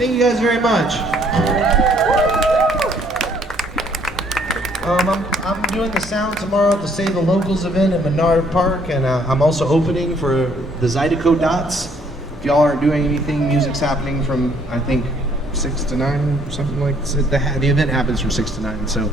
Thank you guys very much. I'm doing the sound tomorrow at the Save the Locals event at Menard Park, and I'm also opening for the Zydeco Dots. If y'all aren't doing anything, music's happening from, I think, 6 to 9, something like that. The event happens from 6 to 9. So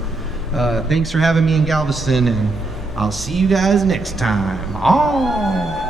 thanks for having me in Galveston, and I'll see you guys next time. Oh.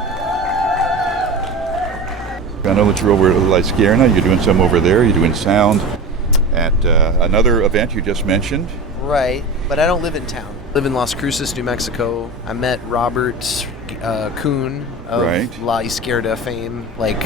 I know that you're over at La Izquierda. You're doing some over there. You're doing sound at another event you just mentioned. Right, but I don't live in town. I live in Las Cruces, New Mexico. I met Robert Kuhn of La Izquierda fame like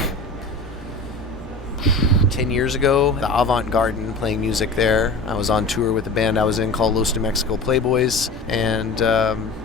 10 years ago. The Avant Garden, playing music there. I was on tour with a band I was in called Los New Mexico Playboys, and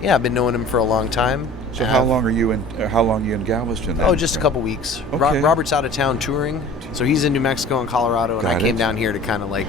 yeah, I've been knowing him for a long time. So how long are you in Galveston then? Oh, just a couple weeks. Okay. Robert's out of town touring, so he's in New Mexico and Colorado, and I came down here to kind of like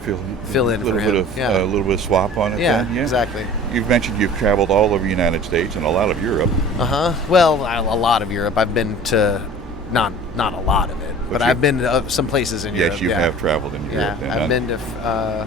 fill in for him. A little bit of swap on it then? Yeah, exactly. You've mentioned you've traveled all over the United States and a lot of Europe. Well, a lot of Europe. I've been to, not a lot of it, but I've been to some places in Europe. Yes, you have traveled in Europe. Yeah, I've been to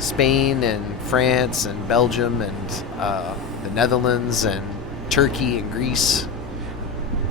Spain and France and Belgium and the Netherlands and Turkey and Greece.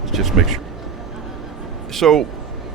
Let's just make sure. So,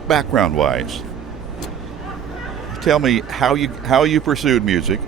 background-wise, tell me how you pursued music,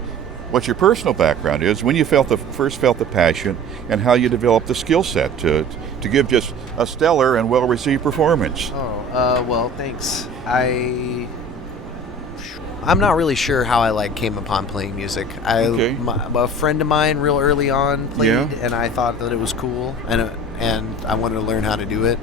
what your personal background is, when you first felt the passion, and how you developed the skill set to give just a stellar and well-received performance. Well, thanks. I'm not really sure how I came upon playing music. A friend of mine real early on played, and I thought that it was cool, and I wanted to learn how to do it.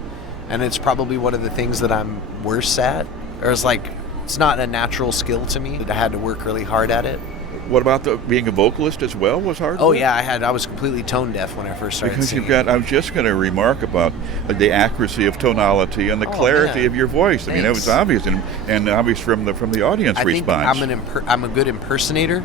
And it's probably one of the things that I'm worse at, or it's not a natural skill to me. I had to work really hard at it. What about being a vocalist as well was hard? Oh yeah, I was completely tone deaf when I first started singing. I was just going to remark about the accuracy of tonality and the clarity of your voice. I mean, it was obvious and obvious from the audience response. I'm a good impersonator.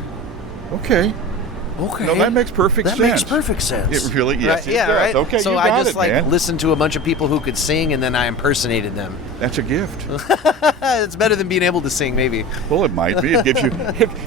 Okay. No, that makes perfect sense. That makes perfect sense. It really, yes, right? it does. Right? Okay, so you I got just man. listened to a bunch of people who could sing, and then I impersonated them. That's a gift. It's better than being able to sing, maybe. Well, it might be. It gives you.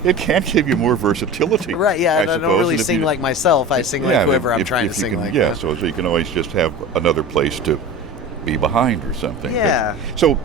It can give you more versatility. Right? Yeah. I don't really sing like myself. I sing like whoever I'm trying to sing like. Yeah. So you can always just have another place to be behind or something. Yeah. So.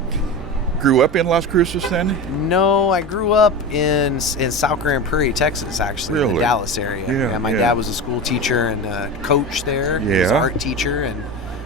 Grew up in Las Cruces then? No, I grew up in South Grand Prairie, Texas, actually, in the Dallas area. Yeah, my dad was a school teacher and a coach there. Yeah. He was an art teacher,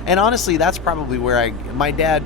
and honestly, that's probably where my dad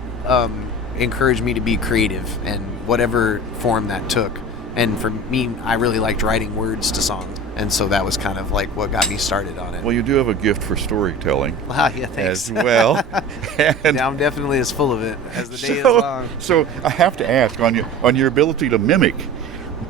encouraged me to be creative, and whatever form that took. And for me, I really liked writing words to songs. And so that was kind of what got me started on it. Well, you do have a gift for storytelling. Yeah, thanks. As well. And I'm definitely as full of it as the day is long. So I have to ask, on your ability to mimic,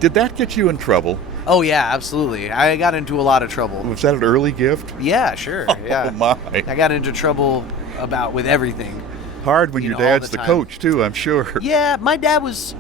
did that get you in trouble? Oh, yeah, absolutely. I got into a lot of trouble. Was that an early gift? Yeah, sure. Yeah. Oh, my. I got into trouble with everything. Hard when your dad's the coach, too, I'm sure. Yeah, my dad's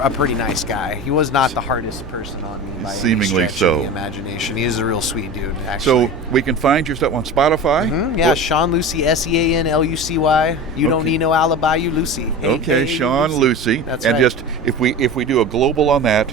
a pretty nice guy. He was not the hardest person on me by Seemingly any stretch of the imagination. He is a real sweet dude, actually. So we can find your stuff on Spotify? Mm-hmm. Yeah, Sean Lucy, Seanlucy. You don't need no alibi, you Lucy. Okay, Sean Lucy. That's right. And just, if we do a global on that,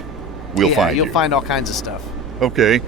we'll find you. You'll find all kinds of stuff. Okay.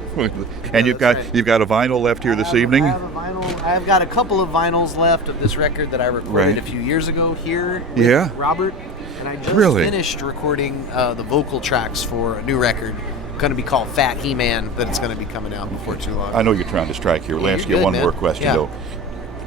And you've got a vinyl left here this evening? I have a vinyl. I've got a couple of vinyls left of this record that I recorded a few years ago here with Robert. And I just finished recording the vocal tracks for a new record. Going to be called Fat He-Man, but it's going to be coming out before too long. I know you're trying to strike here. Let's get one more question, though.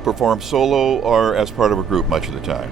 Perform solo or as part of a group much of the time?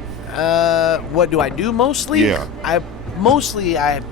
What do I do mostly? Yeah. I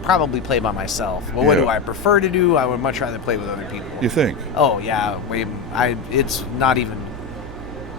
probably play by myself. But what do I prefer to do? I would much rather play with other people. You think? Oh, yeah.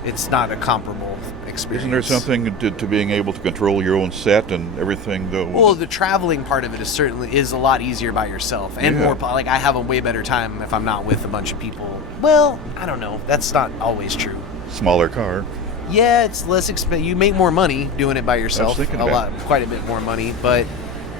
It's not a comparable experience. Isn't there something to being able to control your own set and everything, though? Well, the traveling part of it is a lot easier by yourself, and more I have a way better time if I'm not with a bunch of people. Well, I don't know. That's not always true. Smaller car. Yeah, it's less expensive. You make more money doing it by yourself. Quite a bit more money,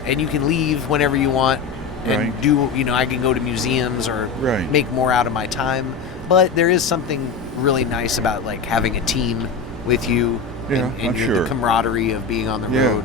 and you can leave whenever you want and do. I can go to museums or make more out of my time. But there is something really nice about having a team with you and the camaraderie of being on the road.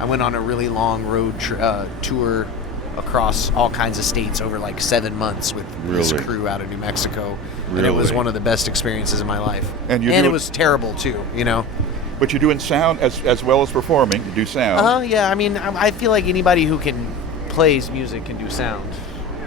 I went on a really long road tour across all kinds of states over like 7 months with this Really? crew out of New Mexico. And it was Really? one of the best experiences of my life. And it was terrible too, you know. But you're doing sound as well as performing. You do sound. Yeah, I mean, I feel like anybody who can plays music can do sound,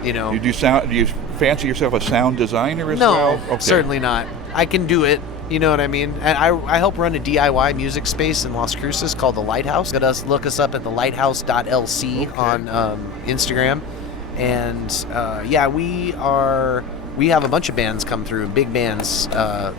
you know. You do sound. Do you fancy yourself a sound designer as No, well? Okay. certainly not. I can do it. You know what I mean? And I help run a DIY music space in Las Cruces called The Lighthouse. Look us up at thelighthouse.lc on Instagram. And yeah, we have a bunch of bands come through, big bands,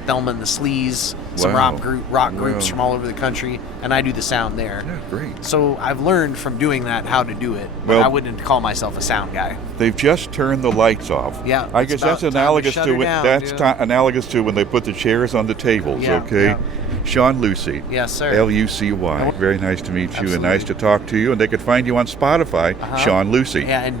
Thelma and the Sleaze, some Wow. rock groups from all over the country, and I do the sound there. Yeah, great. So I've learned from doing that how to do it, but Well- I wouldn't call myself a sound guy. They've just turned the lights off. Yeah, I it's guess about that's time to analogous shut to her when, down, that's dude. analogous to when they put the chairs on the tables. Yeah, okay. yeah. Sean Lucy. Yes, sir. Lucy. Very nice to meet you and Absolutely. nice to talk to you. And they could find you on Spotify, Sean Lucy, Yeah, and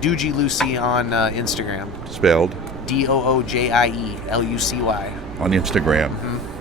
Doogie Lucy on Instagram. spelled DOOJIELUCY. on Instagram.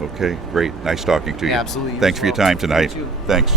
Okay, great. Nice talking to you. Yeah, absolutely. You Thanks as for your well. time tonight. You too. Thanks.